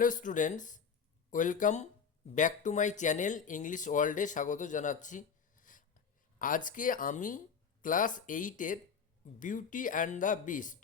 Hello students, welcome back to my channel English ওয়ার্ল্ডে স্বাগত জানাচ্ছি। আজকে আমি ক্লাস 8-এর বিউটি অ্যান্ড দ্য বিস্ট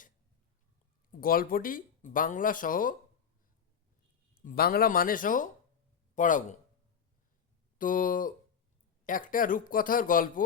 গল্পটি বাংলা মানে সহ পড়াবো। তো একটা রূপকথার গল্প,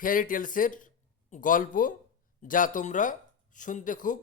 ফেয়ারি টেলসের গল্প, যা তোমরা শুনতে খুব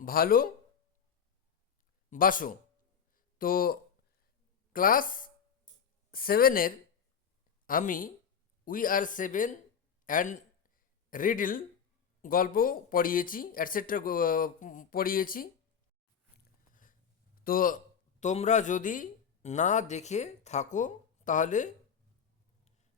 ভালো বাসো। তো ক্লাস 7-এর আমি we are seven and riddle গল্প পড়িয়েছি, অ্যাটসেট্রা পড়িয়েছি। তো তোমরা যদি না দেখে থাকো তাহলে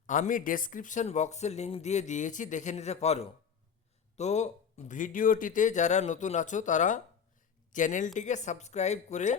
আমি ডেসক্রিপশন বক্সে লিঙ্ক দিয়ে দিয়েছি, দেখে নিতে পারো। তো ভিডিওটিতে যারা নতুন আছো তারা চ্যানেলটিকে সাবস্ক্রাইব করে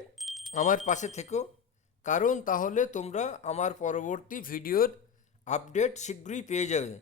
আমার পাশে থেকো, কারণ তাহলে তোমরা আমার পরবর্তী ভিডিওর আপডেট শীঘ্রই পেয়ে যাবে।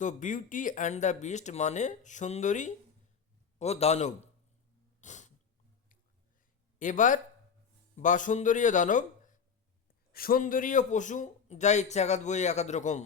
তো বিউটি অ্যান্ড দ্য বিস্ট মানে সুন্দরী ও দানব। এবার বা সুন্দরী ও দানব, সুন্দরী ও পশু, যা ইচ্ছা একাদ বই একাদ রকম।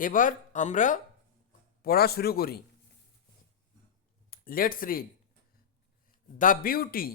এবার আমরা পড়া শুরু করি। Let's read the beauty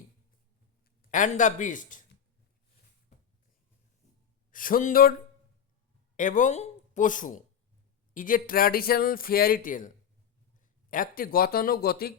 and the beast. সুন্দর এবং পশু is a traditional fairy tale, একটি গতানুগতিক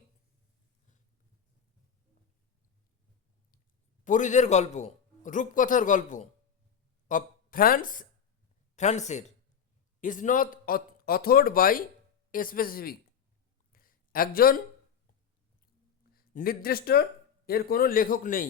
পরীদের গল্প, রূপকথার গল্প অফ ফ্রান্সের is not authored by a specific, একজন নির্দিষ্ট এর কোনো লেখক নেই।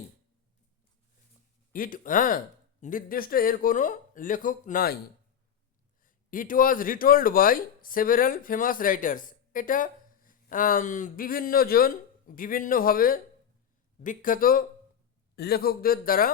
নির্দিষ্ট এর কোনো লেখক নাই। ইট ওয়াজ রিটোল্ড বাই সেভারাল ফেমাস রাইটার্স, এটা বিভিন্নভাবে বিখ্যাত লেখকদের দ্বারা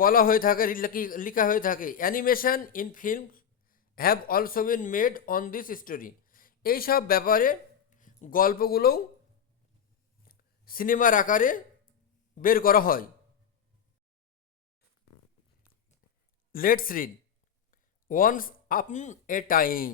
বলা হয়ে থাকে, লেখা হয়ে থাকে। Animation in film have also been made on this story, এইসব ব্যাপারে গল্পগুলোও সিনেমার আকারে বের করা হয়। Let's read. Once upon A time,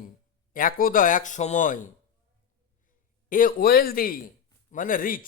একদা এক সময়, এ ওয়েলদি মানে রিচ,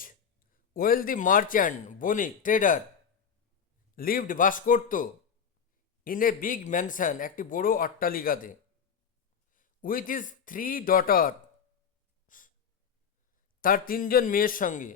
ওয়েলদি মার্চেন্ট বণিক ট্রেডার লিভড বাস করত ইন এ বিগ ম্যানশন, একটি বড় অট্টালিকাতে, উইথ হিজ 3 ডটার, তার 3জন মেয়ের সঙ্গে।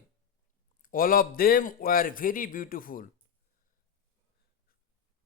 All of them were very beautiful,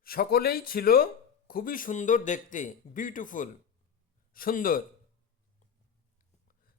সকলেই ছিল খুবই সুন্দর দেখতে। বিউটিফুল সুন্দর।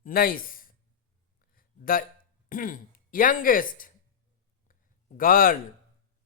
নাইস। দ্য ইয়াংগেস্ট গার্ল,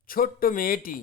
ছোট্ট মেয়েটি,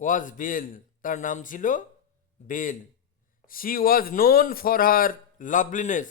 ওয়াজ বেল, তার নাম ছিল Belle. She was known for her loveliness,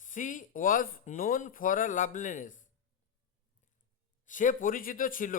she was known for her loveliness, সে পরিচিত ছিল,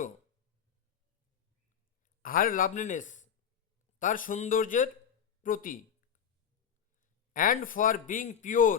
হার লাভলিনেস, তার সৌন্দর্যের প্রতি, অ্যান্ড ফর বিং পিওর,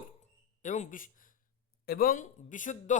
এবং বিশুদ্ধ,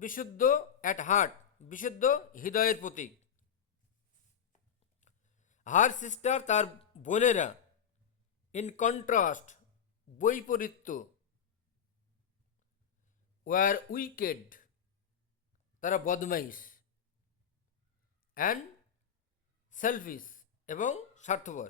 বিশুদ্ধ অ্যাট হার্ট, বিশুদ্ধ হৃদয়ের প্রতীক। হার সিস্টার, তার বোনেরা, ইন কন্ট্রাস্ট, বৈপরীত্য, ওয়ার উইকেড, তারা বদমাইশ, অ্যান্ড সেলফিশ, এবং স্বার্থপর।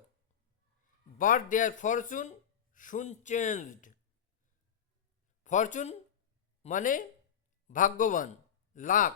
But their fortune soon changed, fortune মানে ভাগ্যবান, luck.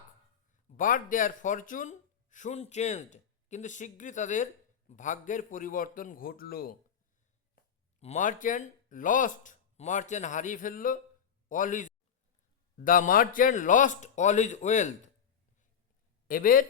But their fortune soon changed, কিন্তু শীঘ্রই তাদের ভাগ্যের পরিবর্তন ঘটল। মার্চেন্ট লস্ট, মার্চেন্ট হারিয়ে ফেলল all his, the merchant lost all his wealth, এবার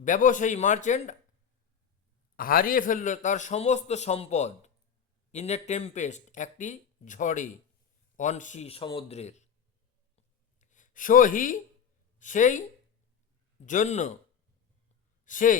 ব্যবসায়ী মার্চেন্ট হারিয়ে ফেলল তার সমস্ত সম্পদ। ইন এ টেম্পেস্ট, একটি ঝড়ে, অন সি, সমুদ্রের। সো হি, সেই জন্য, সে,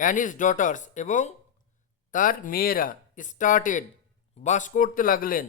অ্যান্ড হিজ ডটার্স, এবং তার মেয়েরা, স্টার্টেড, বাস করতে লাগলেন,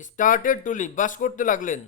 স্টার্টেড টু লিভ, বাস করতে লাগলেন,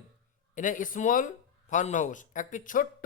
in a small farm house, একটি ছোট্ট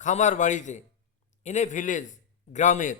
খামার বাড়িতে, ইন এ ভিলেজ, গ্রামের।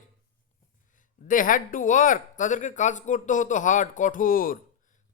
দে হ্যাড টু ওয়ার্ক, তাদেরকে কাজ করতে হতো, হার্ড, কঠোর,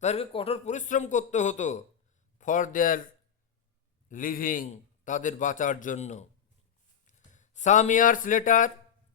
তাদেরকে কঠোর পরিশ্রম করতে হতো, ফর দেয়ার লিভিং, তাদের বাঁচার জন্য। সাম ইয়ার্স লেটার,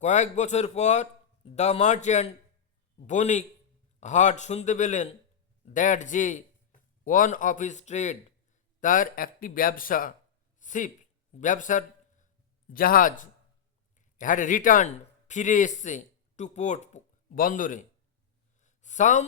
কয়েক বছর পর, দ্য মার্চেন্ট, বণিক, হার্ড, শুনতে পেলেন, দ্যাট যে ওয়ান অফ হিজ ট্রেড, তার একটি ব্যবসা, শিপ, ব্যবসার জাহাজ, হ্যাড রিটার্ন, ফিরে এসছে, টু পোর্ট, বন্দরে। সাম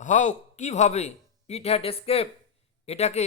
হাউ, কীভাবে, ইট হ্যাড এসকেপ, এটাকে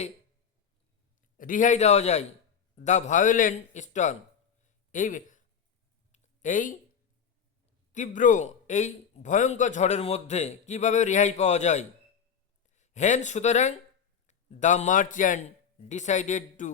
রিহাই দেওয়া যায়, দ্য ভায়োলেন্ট স্টর্ম, এই এই তীব্র, এই ভয়ঙ্কর ঝড়ের মধ্যে কিভাবে রেহাই পাওয়া যায়। হেন, সুতরাং, the merchant decided to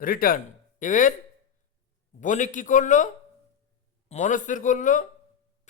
return, এবার বণিক কী করলো, মনস্থির করলো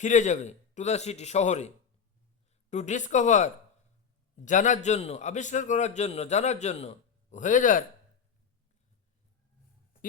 ফিরে যাবে, টু দ্য সিটি, শহরে, টু ডিসকভার, জানার জন্য, আবিষ্কার করার জন্য, জানার জন্য, whether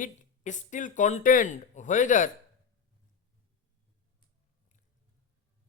it still content, whether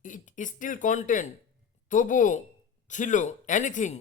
it still content, তবুও ছিল, এনিথিং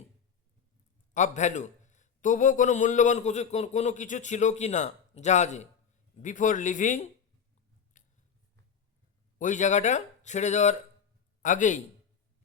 অফ ভ্যালু, তবুও কোনো মূল্যবান কোনো কিছু ছিল কি না জাহাজে, বিফোর লিভিং, ওই জায়গাটা ছেড়ে যাওয়ার আগেই,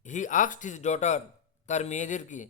হি আস্কড হিজ ডটার, তার মেয়েদেরকে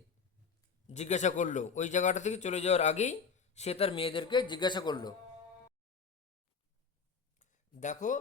জিজ্ঞাসা করলো, ওই জায়গাটা থেকে চলে যাওয়ার আগেই সে তার মেয়েদেরকে জিজ্ঞাসা করলো। দেখো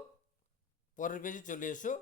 পরের পেজে চলে এসো।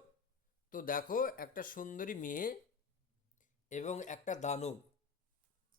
তো দেখো একটা সুন্দরী মেয়ে এবং একটা দানব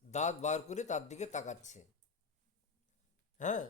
দাঁত বার করে তার দিকে তাকাচ্ছে। হ্যাঁ,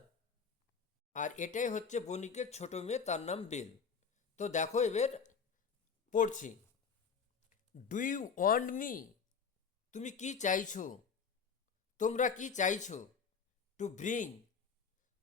আর এটাই হচ্ছে বণিকের ছোট মেয়ে, তার নাম বেল। তো দেখো এবার পড়ছি। ডু ইউ ওয়ান্ট মি, তুমি কি চাইছো, তোমরা কি চাইছো, টু ব্রিং,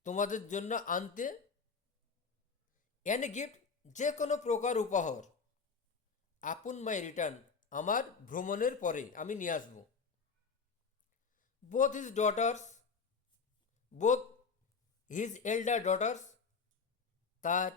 তোমাদের জন্য আনতে, এনি গিফট, যে কোনো প্রকার উপহার, আপন মাই রিটার্ন, আমার ভ্রমণের পরে আমি নিয়ে আসবো। Both his daughters, both his এল্ডার daughters, তার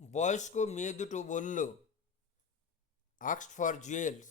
বয়স্ক মেয়ে দুটো বলল, আস্কড ফর জুয়েলস,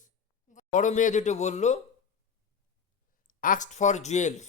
বড় মেয়ে দুটো বলল, asked for jewels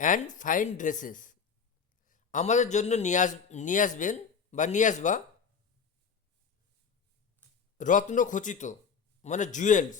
and fine dresses, আমাদের জন্য নিয়ে আসবেন বা নিয়ে আসবা রত্ন খচিত, মানে জুয়েলস,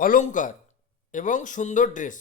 অলংকার এবং সুন্দর ড্রেস।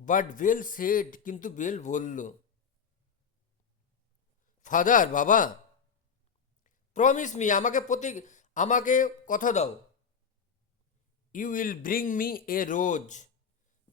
বাট বেল সেড, কিন্তু বেল বলল, ফাদার, বাবা, প্রমিস মি, আমাকে কথা দাও, you will bring me a rose,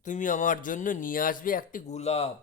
তুমি আমার জন্য নিয়ে আসবে একটি গোলাপ,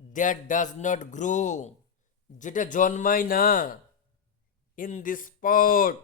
দ্যাট ডাজ নট গ্রো, যেটা জন্মায় না, in this spot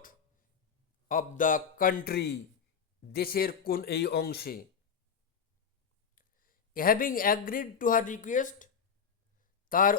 of the country, দেশের কোন এই অংশে। Having agreed to her request, তার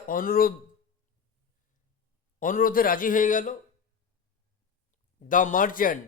অনুরোধে রাজি হয়ে গেল। The merchant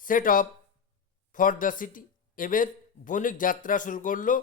set of for the city, এবার বণিক যাত্রা শুরু করলো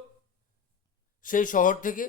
সেই শহর থেকে।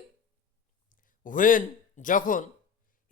হোয়েন, যখন,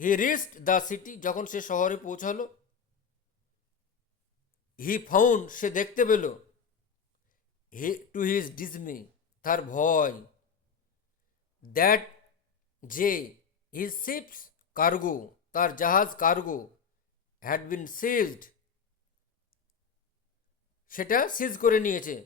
হি রিচড দ্য সিটি, যখন সে শহরে পৌঁছালো, হি ফাউন্ড, সে দেখতে পেল, টু হিজ ডিসমে, তার ভয়, দ্যাট যে, হিজ শিপস কার্গো, তার জাহাজ কার্গো, হ্যাড বিন সিজড, সেটা সিজ করে নিয়েছে,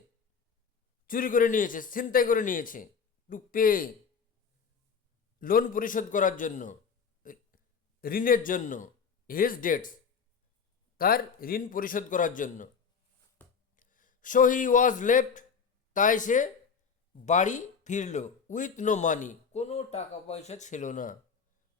চুরি করে নিয়েছে, ছিনতাই করে নিয়েছে, টু পে, লোন পরিশোধ করার জন্য, ঋণের জন্য, হিজ ডেটস, তার ঋণ পরিশোধ করার জন্য। সো হি ওয়াজ লেফট, তাই সে বাড়ি ফিরল, উইথ নো মানি, কোনো টাকা পয়সা ছিল না,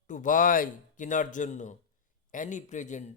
টু বাই, কেনার জন্য, অ্যানি প্রেজেন্ট,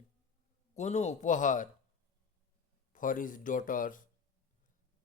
কোনো উপহার, ফর হিজ ডটার্স,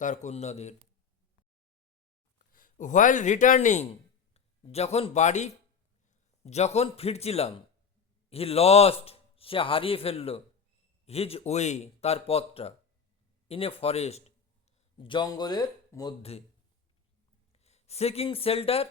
তার কন্যাদের। হোয়াইল রিটার্নিং, যখন ফিরছিলাম, হি লস্ট, সে হারিয়ে ফেলল, হিজ ওয়ে, তার পথটা, ইন এ ফরেস্ট, জঙ্গলের মধ্যে, সিকিং শেল্টার,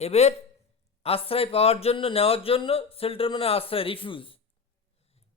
এবার আশ্রয় পাওয়ার জন্য, নেওয়ার জন্য, শেল্টার মানে আশ্রয়, রিফিউজ,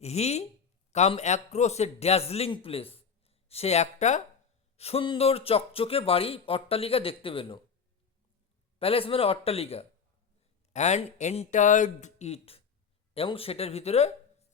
হি কাম অ্যাক্রস এ ড্যাজলিং প্লেস, সে একটা সুন্দর চকচকে বাড়ি, অট্টালিকা দেখতে পেল, প্যালেস মানে অট্টালিকা, অ্যান্ড এন্টার্ড ইট, এবং সেটার ভিতরে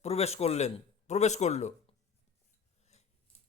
প্রবেশ করলো।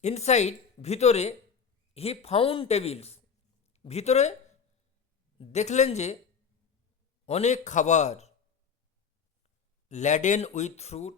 ইনসাইড, ভিতরে, হি ফাউন্ড টেবিলস, ভিতরে দেখলেন যে অনেক খাবার, ল্যাডেন উইথ ফ্রুট,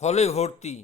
ফলে ভর্তি,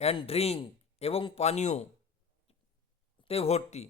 অ্যান্ড ড্রিঙ্ক, এবং পানীয়তে ভর্তি,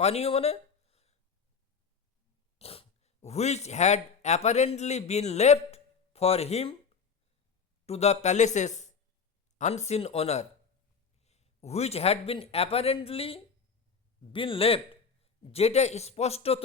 পানীয় মানে which had apparently been left for him to the palace's unseen owner, which had been apparently been left, যেটা স্পষ্টত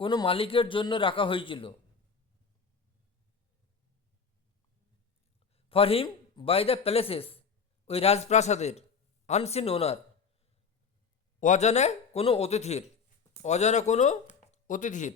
কোনো মালিকের জন্য রাখা হয়েছিল, for him by the palaces, ওই রাজপ্রাসাদের, আনসিন ওনার, অজানা কোনো অতিথির, অজানা কোনো অতিথির,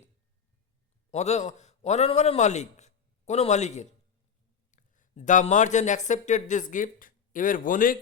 অনার মানে মালিক, কোনো মালিকের। The merchant accepted this gift, এবার বণিক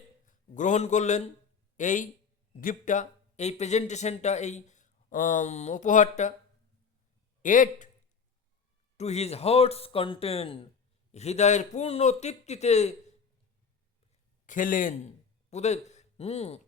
গ্রহণ করলেন এই গিফটটা, এই প্রেজেন্টেশনটা, এই উপহারটা। এট টু হিজ হার্টস কন্টেন্ট, হৃদয়ের পূর্ণ তৃপ্তিতে খেলেন,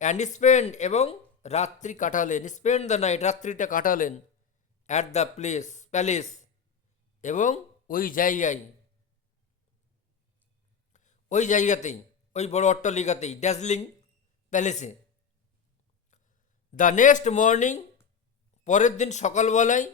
অ্যান্ড স্পেন্ড, এবং রাত্রি কাটালেন, স্পেন্ড দ্য নাইট, রাত্রিটা কাটালেন, অ্যাট দ্য প্যালেস, এবং ওই জায়গাতেই, ওই বড় অট্টালিকাতেই, ড্যাজলিং প্যালেসে। দ্য নেক্সট মর্নিং, পরের দিন সকালবেলায়,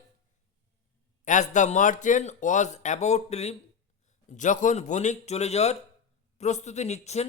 as the merchant was about to leave, যখন বণিক চলে যাওয়ার প্রস্তুতি নিচ্ছেন,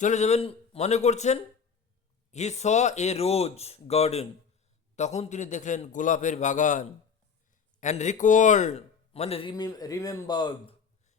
চলে যাবেন মনে করছেন, হি স এ রোজ গার্ডেন, তখন তিনি দেখলেন গোলাপের বাগান, অ্যান্ড রিকোয়ার্ড মানে রিমেম্বার্ড,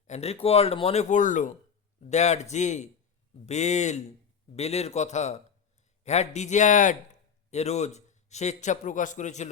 অ্যান্ড রিকোয়ার্ড মনে পড়ল, দ্যাট যে বেলের কথা, হ্যাড ডিজায়ার্ড এ রোজ, সে ইচ্ছা প্রকাশ করেছিল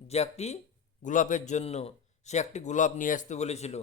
যে একটি গোলাপের জন্য, সে একটি গোলাপ নিয়ে আসতে বলেছিল।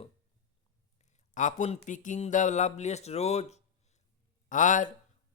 আপন পিকিং দ্য লাভলিয়েস্ট রোজ, আর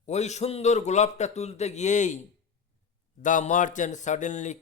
ওই সুন্দর গোলাপটা তুলতে গিয়েই the merchant suddenly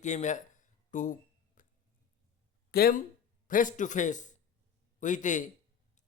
came face to face with a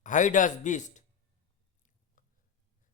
hideous beast.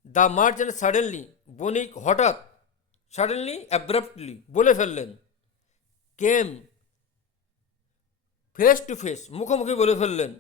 The merchant suddenly, বণিক হঠাৎ, সাডেনলি অ্যাব্রাপ্টলি বলে ফেললেন, কেম ফেস টু ফেস, মুখোমুখি বলে ফেললেন,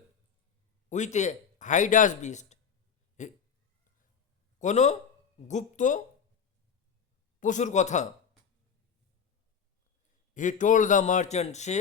উইথ এ হাইডাস বিস্ট, কোনো গুপ্ত পশুর কথা। হি টোল্ড দ্য মার্চেন্ট, সে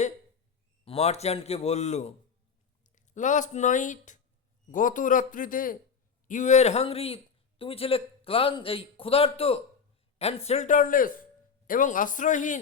মার্চেন্টকে বলল, লাস্ট নাইট, গত রাত্রিতে, ইউ এর হাংরি, তুমি ছেলে ক্ষুধার্ত, অ্যান্ড শেল্টারলেস, এবং আশ্রয়হীন।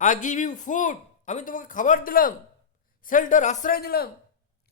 আই গিভ ইউ ফুড, আমি তোমাকে খাবার দিলাম, শেল্টার আশ্রয় দিলাম,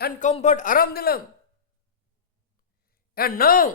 অ্যান্ড কমফর্ট আরাম দিলাম, অ্যান্ড নাও,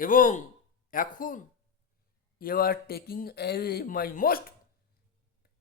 এবং এখন, you are taking my most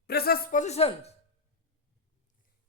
precious position,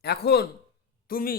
এখন তুমি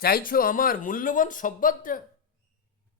চাইছো আমার মূল্যবান সম্পদটা,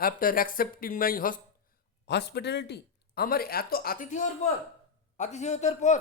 আফটার অ্যাকসেপ্টিং মাই হসপিটালিটি, আমার এত আতিথেয়তার পর,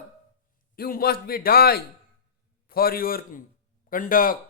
you must be die for your conduct,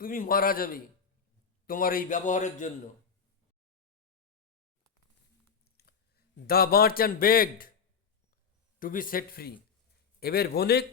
তুমি মারা যাবে তোমার এই ব্যবহারের জন্য। The merchant begged to be set free, এবার বণিক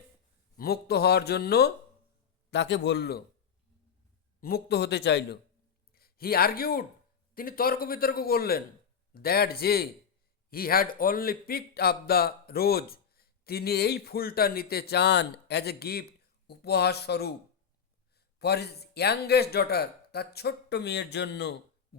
মুক্ত হওয়ার জন্য তাকে বলল, মুক্ত হতে চাইল। হি আর্গিউড, তিনি তর্ক বিতর্ক করলেন, দ্যাট যে he had only picked up the rose, তিনি এই ফুলটা নিতে চান অ্যাজ এ গিফট, উপহার স্বরূপ, ফর হিজ ইয়াংগেস্ট ডটার, তার ছোট্ট মেয়ের জন্য,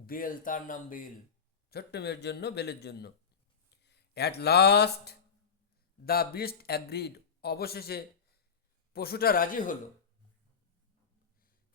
বেল, তার নাম বেল, ছোট্ট মেয়ের জন্য, বেলের জন্য। At last the beast agreed, অবশেষে পশুটা রাজি হলো।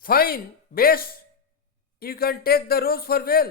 ফাইন, বেশ, you can take the rose for well,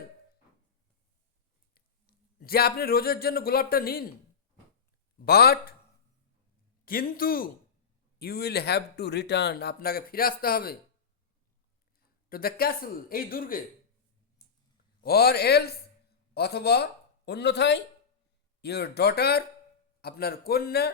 যে আপনি রোজের জন্য গোলাপটা নিন, বাট কিন্তু you will have to return, আপনাকে ফিরে আসতে হবে টু দ্য ক্যাসেল, এই দুর্গে, অর এলস, অথবা অন্যথায় ইউর ডটার, আপনার কন্যা,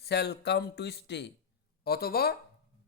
শ্যাল কাম টু স্টে, অথবা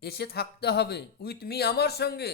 এসে থাকতে হবে উইথ মি, আমার সঙ্গে,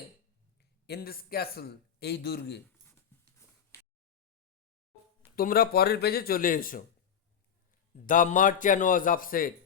ইন দিস ক্যাসেল, এই দুর্গে। তোমরা পরের পেজে চলে এসো। দ্য মার্চেন্ট ওয়াজ আপসেট,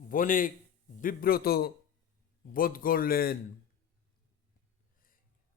বণিক বিব্রত বোধ করলেন,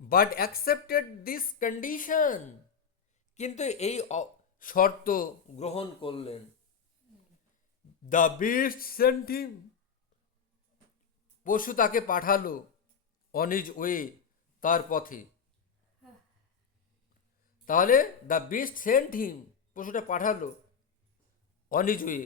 বাট অ্যাকসেপ্টেড দিস কন্ডিশন, কিন্তু এই শর্ত গ্রহণ করলেন। দ্য বিস্ট সেন্ট হিম, পশু তাকে পাঠালো, অন হিজ ওয়ে, তার পথে। তাহলে দ্য বিস্ট সেন্ট হিম, পশুটা পাঠালো, অন হিজ ওয়ে,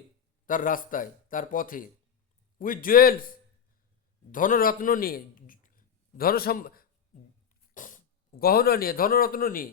তার রাস্তায়, তার পথে, উইথ জুয়েলস, ধনরত্ন নিয়ে, ধন গহনা নিয়ে, ধনরত্ন নিয়ে,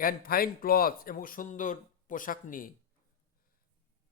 অ্যান্ড ফাইন ক্লথস, এবং সুন্দর পোশাক নিয়ে,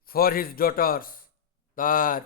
ফর হিজ ডটার্স, তার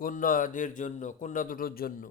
কন্যাদের জন্য, কন্যা দুটোর জন্য,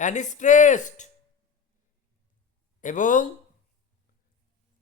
অ্যান্ড স্ট্রেসড, এবং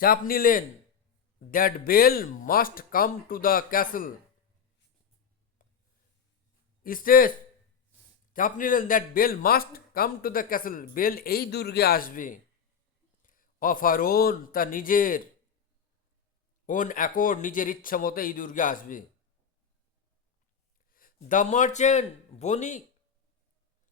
চাপ নিলেন, that bell must come to the castle, stress, চাপ নিলেন, that bell must come to the castle, bell এই দুর্গে আসবে, অফ আর ওন, তার নিজের ওন অ্যাকর্ড, নিজের ইচ্ছা মতো এই দুর্গে আসবে। দ্য মার্চেন্ট, বণিক,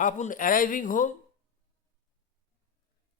আপন অ্যারাইভিং হোম,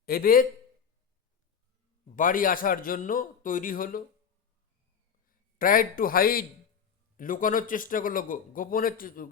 এবার বাড়ি আসার জন্য তৈরি হলো, ট্রাইড টু হাইড, লুকানোর চেষ্টা করলো,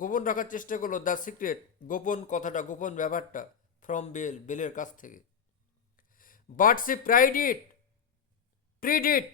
গোপন রাখার চেষ্টা করলো, দ্য সিক্রেট, গোপন কথাটা, গোপন ব্যাপারটা, ফ্রম বেল, বেলের কাছ থেকে, বাট সে প্রিড ইট,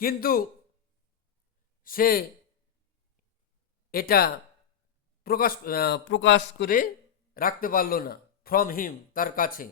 কিন্তু সে এটা প্রকাশ করে রাখতে পারল না, ফ্রম হিম, তার কাছে,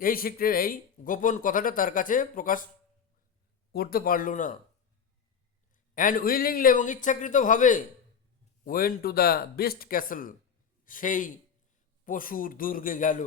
এই সিক্রেট, এই গোপন কথাটা তার কাছে প্রকাশ করতে পারল না। অ্যান্ড উইলিংলি, এবং ইচ্ছাকৃতভাবে, went to the beast castle, সেই পশুর দুর্গে গেল।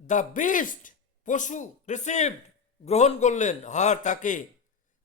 দ্য বিস্ট, পশু, রিসিভড, গ্রহণ করলেন, হার, তাকে,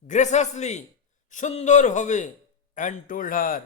গ্রেসাসলি, সুন্দরভাবে, অ্যান্ড টোল্ড হার,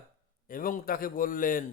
এবং তাকে বললেন,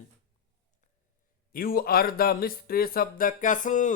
you are the mistress of the castle,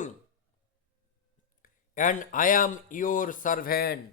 and I am your servant,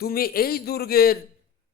তুমি এই দুর্গের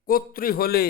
কর্ত্রী হলে,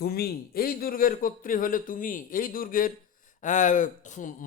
তুমি এই দুর্গের কর্ত্রী হলে, তুমি এই দুর্গের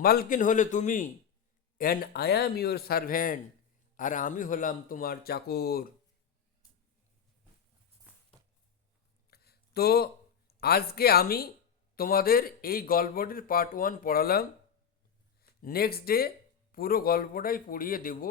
মালকিন হলে তুমি, অ্যান্ড আই অ্যাম ইয়োর সার্ভ্যান্ট, আর আমি হলাম তোমার চাকর। তো আজকে আমি তোমাদের এই গল্পটির পার্ট 1 পড়ালাম, নেক্সট ডে পুরো গল্পটাই পড়িয়ে দেব।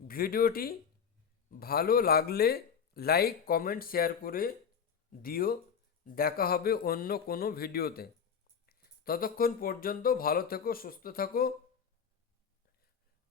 ভিডিওটি ভালো লাগলে লাইক, কমেন্ট, শেয়ার করে দিও। দেখা হবে অন্য কোনো ভিডিওতে। ততক্ষণ পর্যন্ত ভালো থেকো, সুস্থ থাকো।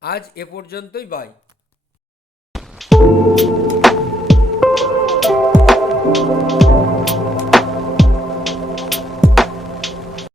আজ এ পর্যন্তই, বাই।